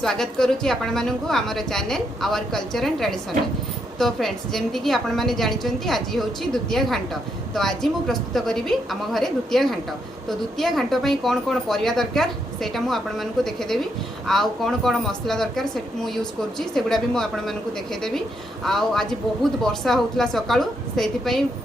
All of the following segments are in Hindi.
स्वागत करुच्ची आपण मानू आमर channel our culture and tradition. तो फ्रेंड्स जमती कि आपण मैंने जानते आज हूँ द्वितीय घाट। तो आज मु प्रस्तुत करी आम घरे द्वितीय घाट। तो द्वितीय घाट पर कौन कौन परिया दरकार सेटा मु आपण मानू देखेदेवी। आउ कौन कौन मसला दरकार से मु यूज करुच्ची सेगुड़ा भी मुझे आपण मानू देखेदेवी। आज बहुत वर्षा होता सकाळू से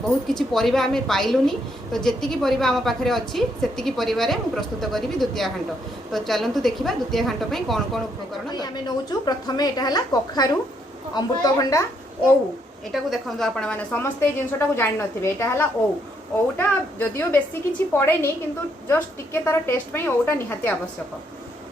बहुत किसी परिबा आमे पाइलुनी। तो जेतिकी परिबा आम पाखरे अच्छी सेतिकी परिबारे मु प्रस्तुत करी द्वितीय घाट। तो चलतु देखा द्वितीय घाट पर कौन कौन उपकरण आम नौचु। प्रथम यहाँ है कखारू अमृतभंडा ओउ एटा को देखो आपण मैंने समस्ते जिनसटा को जान नथिबे। एटा हला ओउ ओउटा जदियो बेसी किछि पड़ेनी किंतु जस्ट टिके तार टेस्ट पई ओउटा निहाती आवश्यक।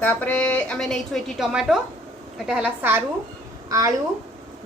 तापरे आमे नेइछु एटी टमाटो एटा हला सारू आलू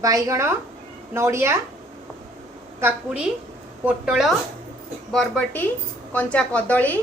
बैगण नड़िया काकुड़ी पोटल बरबटी कंचा कदली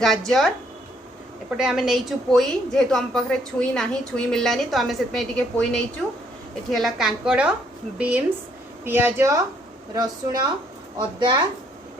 गाजर एपटे आमे नेइछु पोई जेहेतु आम पाखरे छुई नाही छुई मिललानी तो आमे सेतमे टिके पोई नेइछु। एठी हला कांकड़ बीन्स पियाज रसुण अदा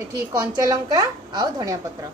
एठी कंचा लंका आउ धनिया पत्र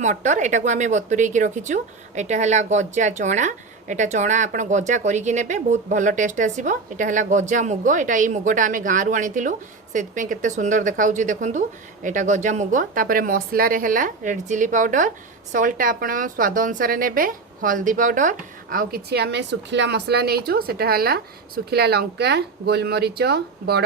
मटर एटा को आमे बतुरे की रखीचु। एटा हला गजा चना एटा चना आपण गजा करिकी नेबे बहुत भल टेस्ट आसीबो। एटा हला गजा मुग एटा ए मुगटा आमे गाँ रु आनिथिलु सेत पे केते सुंदर देखाउची देखंतु। एटा गजा मुग तापरे मसला रे हला रेड चिली पाउडर सॉल्ट आपण स्वाद अनुसार नेबे हल्दी पाउडर आउ किछि आमे सुखिला मसला नेइचु। सेटा हला सुखिला लंका गोलमरीच बड़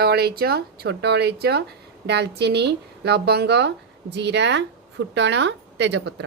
अलैच छोट अलैच दालचीनी लवंग जीरा फुटण तेजपत्र।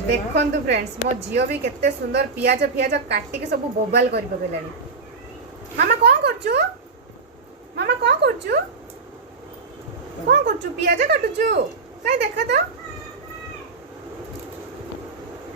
देखंतु फ्रेंड्स मो झियो भी केते सुंदर पियाज पियाज काटिके सब बोबाल करि पकेलानी। मामा कौन करछु मामा कौन करछु पियाज काटुछु काई देखा तो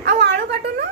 आ आलू काटुनु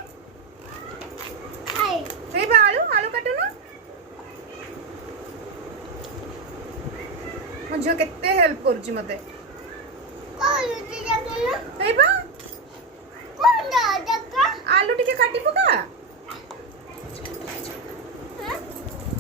हे बा आलू काटुनु मो झियो केते हेल्प करछु मते हे बा आलू टिके काटी पका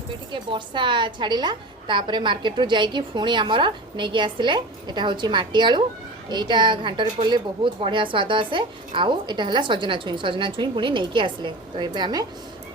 टिके वर्षा छाड़िला तापरे मार्केट रू जाइकी पुणी आमर नहीं आसिले। एटा होची माटी आलू एटा घांटरे पड़ले बहुत बढ़िया स्वाद आसे। आउ एटा हला सजना छुई पुणी नहीं आसिले। तो एबे आमे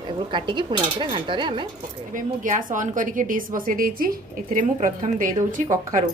एगु काटिकी पुणी आउथरे घांटरे आमे पके। एबे मु गैस ऑन करिके डिश बसे देइची। एथिरे मु प्रथम दे दउची कखारू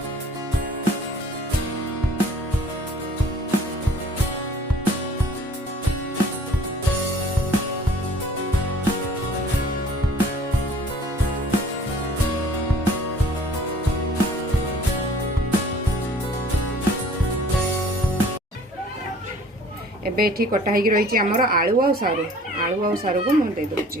एबे एठी कटा होगी रही आमर आलू आ सारू को मुझे दे दूची।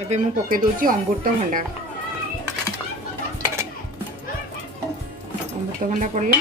एबे मु पके दूची अमृतभंडा पड़ला।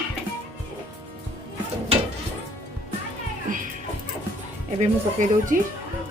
एबे मु पके दूची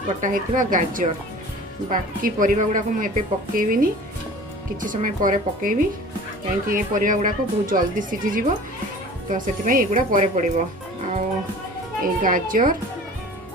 कटा होइतिबा गाजर बाकी परिबा गुडा को मु एबे पकेबिनी किछि समय परे पकेबी कहीं ये परिबा गुडा को बहुत जल्दी सीझी जीवो। तो से एगुड़ा पर पड़ो आ गाजर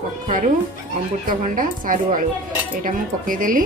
कखारू अमृतभंडा सारू आलू यहाँ मुझे पकईदेली।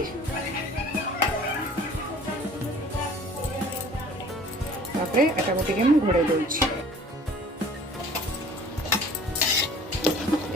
तापर एटा को टिके मु घोड़े दूची।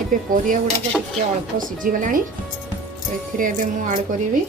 एबे परिया गुड़ाक टिके अल्प सीझी गलानी। तो एथिरे एबे मु ऐड करिवि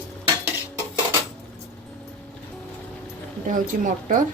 यहाँ हूँ मटर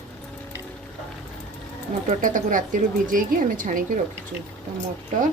मटरटा ताको राति भिजे आम छाणिकी रखीचु। तो मटर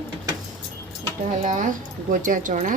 यहाँ है गोजा चना,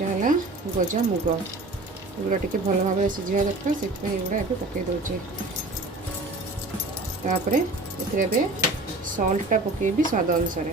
यहाँ है गोजा मुग। एगुड़ा टी भल भाव सीझा दरकार से एगुड़ा ए पकई दौचे। तापरे ए सल्टा पकेबी स्वाद अनुसार।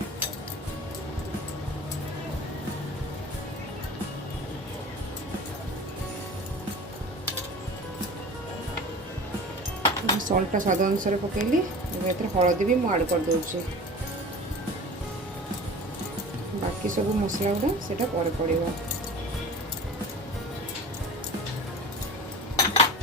सल्टा स्वाद अनुसार पकेली। हलदी भी मुझे ऐड कर दूचे। बाकी सब मसला गुड़ा से पड़ो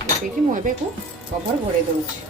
पकईकि मुझे को कभर घोड़े दूचे।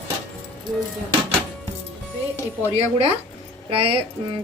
ये परिया गुड़ा प्राय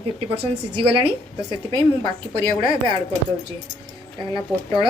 50% सीझी गला। तो से बाकी परिया गुड़ा एबे ऐड कर दूची। है पोटल,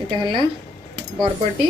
यहाँ है बरबटी,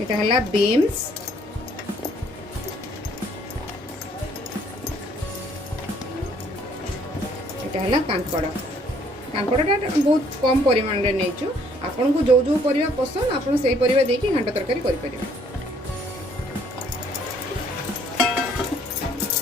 यहाँ है बीन्स, यहाँ है कांकड़। कांकड़टा बहुत कम परिमाण रे नहीं आपन को जो जो परिवा पसंद आपन से परिवा देकी घांट तरकारी करि परिबे।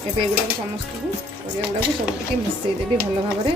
एबे एगुड़ा को समस्त को परिवा गुड़ा को सब टिके मिसई देबी भल भाव रे।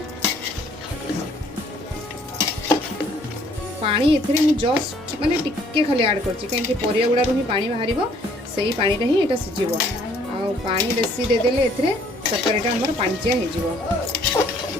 पानी एथरे मु जस्ट माने टिके खाली ऐड करछि काहे कि परिवा गुड़ा ही पानी बाहरिबो सेही पानी रे ही एटा सिजिबो। आ पानी बेसी दे देले एथरे तरकारीटा हमर पांचिया हे जिवो।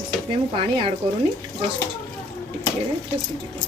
से मु पानी ऐड करूनी जस्ट टिके सिजिबो।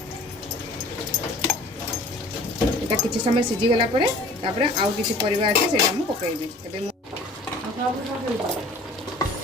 एटा किछि समय सिझी गला परे तापरे आउ किछि परिवा अछि सेटा मु पकाइबी। एबे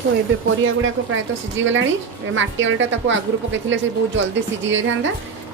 तो एबे परिया गुड़ा को प्राय तो सिझी गलानी। माटी आलुटा ताको आगुरु पकैथिले से बहुत जल्दी सिझी जाय थांदा।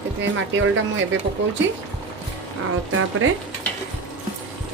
एते माटी आलुटा मु एबे पकाउची। आ तापरे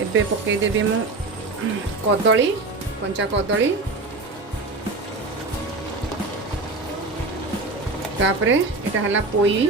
एबे पकई देबी मु कदली, कंचा कदली। तापरे एटा हला पोई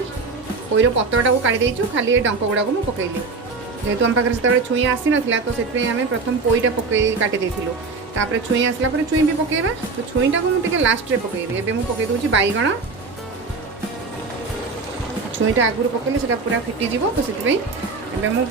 पोईर पत्रटा को काढ़ी देइछु। खाली ए डंक गुड़ा को मु पकईली जेहेतु हम पाखे से छुई आसी नाथिला तो से आम प्रथम पोईटा पकई काटी देइथिलु। तापरे छुई आसला परे छुई भी पकेबा। तो छुईटा को मु टिके लास्ट रे पकेबी। एबे मु पकई दोची बाईगण। छुईटा आगुरु पकेले सेटा पूरा फिटी जीवो। तो सेति एबे मु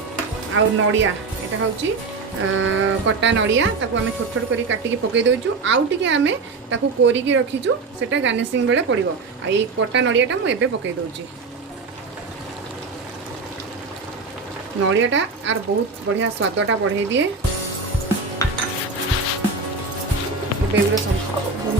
आउ नड़िया एटा होची कटा नड़िया ताकू आम छोट छोट करी काटिकी पकई दोचु। आउ टिके आम ताकू कोरिकी रखीचु सेटा गार्निशिंग बेले पड़िबो। आ ए कटा नड़ियाटा मु एबे पकई दोची। नड़ियाटा आर बहुत बढ़िया स्वादटा बढ़ाई दिए। एगुड़ा सब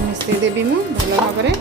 मिसई देवी मु भल भाव में।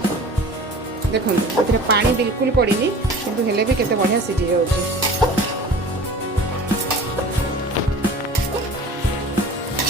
देखो ए पानी बिल्कुल पड़नी किंतु हेले भी केते बढ़िया सीझी जाउची।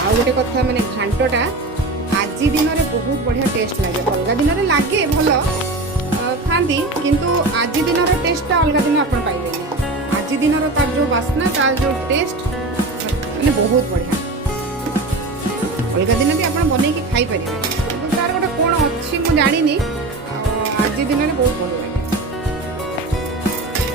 आउ गोटे कथा माने घांटटा आज दिन में बहुत बढ़िया टेस्ट लगे। अलग दिन में लगे भल खाती किंतु आज दिन टेस्टा अलग दिन आप पाइबे। आज दिन तार जो बास्ना तार जो टेस्ट माने बहुत बढ़िया। अलग दिन भी आप बनई खाई पारे तार गोटे कौन अच्छी मुझे जानी। आज दिन में बहुत भल लगे।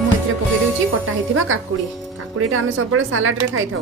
मुझे पकई दूसरी कटा होता काकुड़ी। काकुड़ीटा आम सब सालाड रे खाई था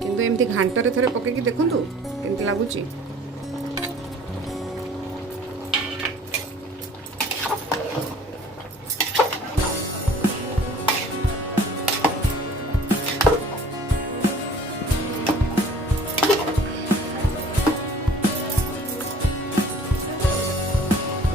किंतु एमती घांटे थे पकईकी देखूँ केमती लगुच।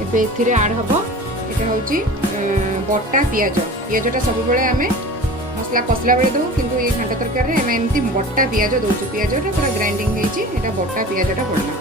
एबे आड हम यहाँ हूँ बटा पियाज। पियाजटा सब आम मसला कसला बेले दो किंतु ये घांट तरकारी आम एमती बटा पियाज दौचु। पियाजटा पूरा ग्राइंडिंग होता बटा पियाजटा पड़ना।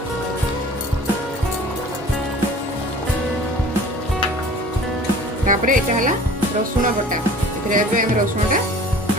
तापर यहाँ है रसुण बटा। ये रसुणटा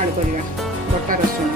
आड करवा बटा रसुण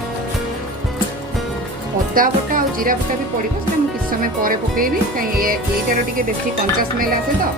अदा बटा और जीरा बटा भी पड़ो। से किस समय पर पकईबी कहीं यहीटार टे बेसी कंचा स्मेल आसे तो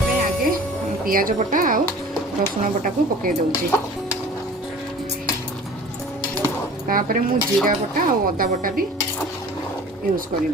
से आगे पियाज बटा आ रसुण बटा को पकई दूसरी। तापर मु जीरा बटा और अदा बटा भी यूज करी।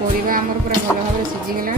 परिवा आमर पूरा भल भाव सीझी गला।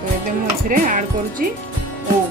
तो ये मुझे आड करुच्ची ओ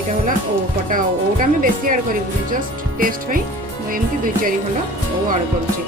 एटा होला ओ कटा ओटा मैं बेसी ऐड करिबुनी जस्ट टेस्ट पई मु एमती 2-4 खंड ओ ऐड करूची।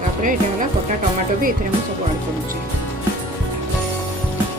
तापरे एटा होला कटा टमाटो भी एथरे मु सब ऐड करूची।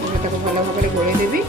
मैं ताको भलो भाबरे गोळे देबी।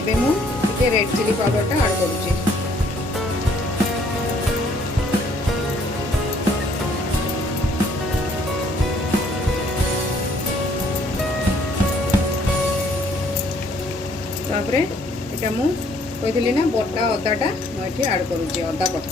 एबे मु टिके रेड चिली पाउडर टा ऐड करूची। तापरे एटा मु कहितली ना बटा अदाटा मु एठी ऐड करूची अदा बटा।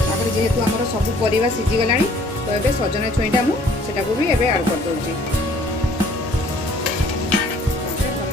तापरे जेहेतु हमर सब परिवा सिझी गलानी तो एबे सजना छुईटा मु सेटा को भी एबे ऐड कर दोची।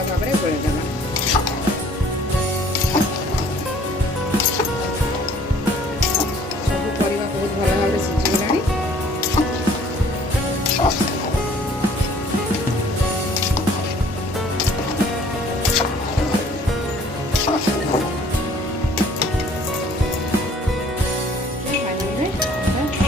भाबरे गोळे देबा। सब परिवा बहुत भल भाव सिझी गलानी।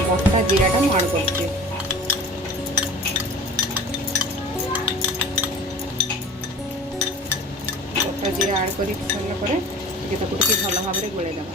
बटा जीराटा मु ऐड करछि। जीरा ऐड कर सारा पर भल भाव में गोले देवा।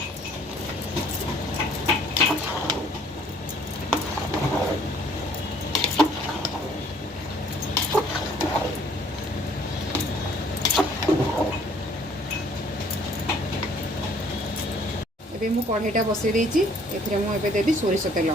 एबे मु कढ़ईटा बसई देइछि। एथिरे मु एबे देबी सोरिष तेल।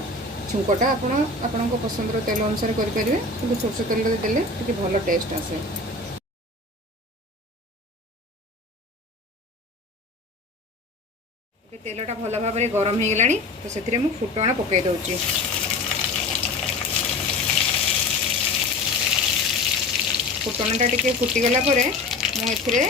छुंकटा आपण पसंदर तेल अनुसार करेंगे कि सोरिष तेल देले टिके भल टेस्ट आसे। तेलटा भल भाव में गरम हो गलानी तो से मु फुटण पकई दउची। फुटणटा टिके फुटीगला परे मु एथिरे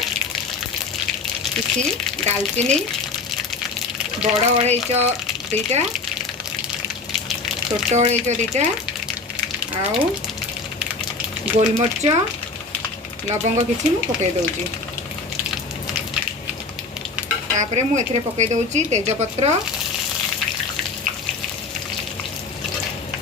किछि दालचीनी बड़ अळैच 2टा छोट अळैच 2टा आउ गोलमरिच लवंग किछि मु पकई दउची। तापरे मु एथिरे पकई दउची तेजपत्र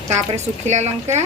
तापरे सुखिला लंका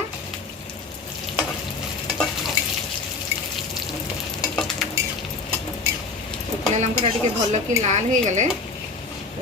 सुखिला लंका टिके भल कि लाल हो गले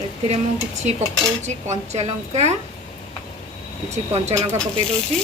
एथिरे मु किछि पकौची कंचा लंका पकई दउची।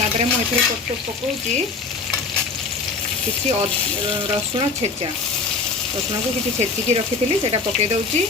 तापरे मु एथिरे पकौची किछि रसुण छेचा रसुण को किछि छेचिकी रखिथिली सेटा पकई दउची।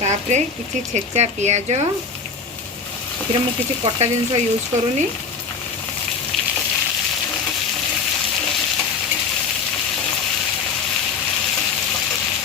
तापरे किछि छेचा पियाज एथिरे मु किछि कटा जिंस यूज करूनी।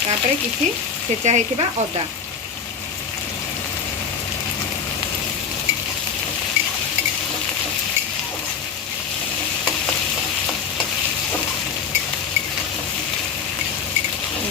तापरे किछि छेचा हेतिबा अदा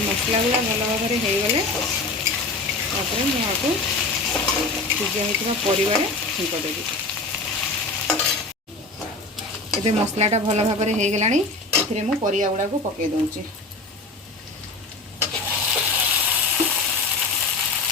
मसला गुड़ा भल भाव में हो गले मुझे सिझा होता परिवार छुंक देवी। एबे मसलाटा भल भाव में हो गलानी एथिरे मु परिया गुड़ा को पकई दउची।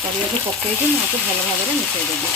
परिया को पकईकि मुझे भल भाव में मिसई देवी।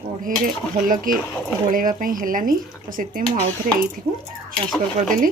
कढ़ई भल कि गोलैवाई है तो से आउ थे ये ट्रांसफर करदेली।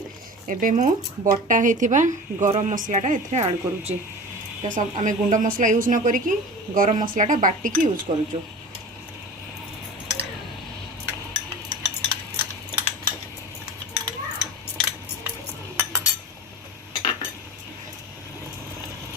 एबे मु बटा होता गरम मसलाटा एथिरे ऐड करुच्ची। तो सब आम गुंड मसला यूज न करिकी गरम मसलाटा बाटिकी यूज करूँ।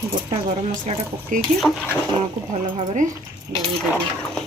गोटा गरम मसलाटा पकईकी को भल भाव में दबेदेवी।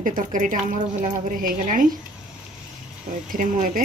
एबे तरकारीटा आमर भल भाव में हो गलानी। तो ये मुझे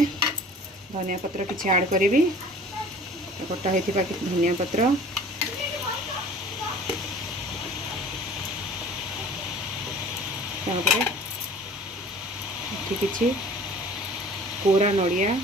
धनिया पत्र किसी ऐड करी कटा होता धनिया पत्र किसी कोरा नड़िया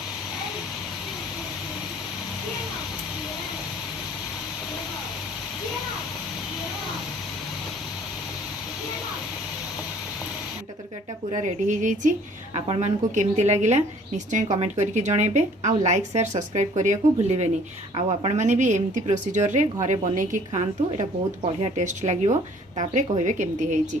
तरकारीटा पूरा रेडी हो जाइए। आपण मानकु केमती लगिला निश्चय कमेंट करके जनइबे। आउ लाइक शेयर सब्सक्राइब करिया को भूलिबेनी। आउ आपण माने भी एमती प्रोसीजर रे घरे बनेकी खांतु। एटा बहुत बढ़िया टेस्ट लागिवो। तापरे कहबे केमती हेइची।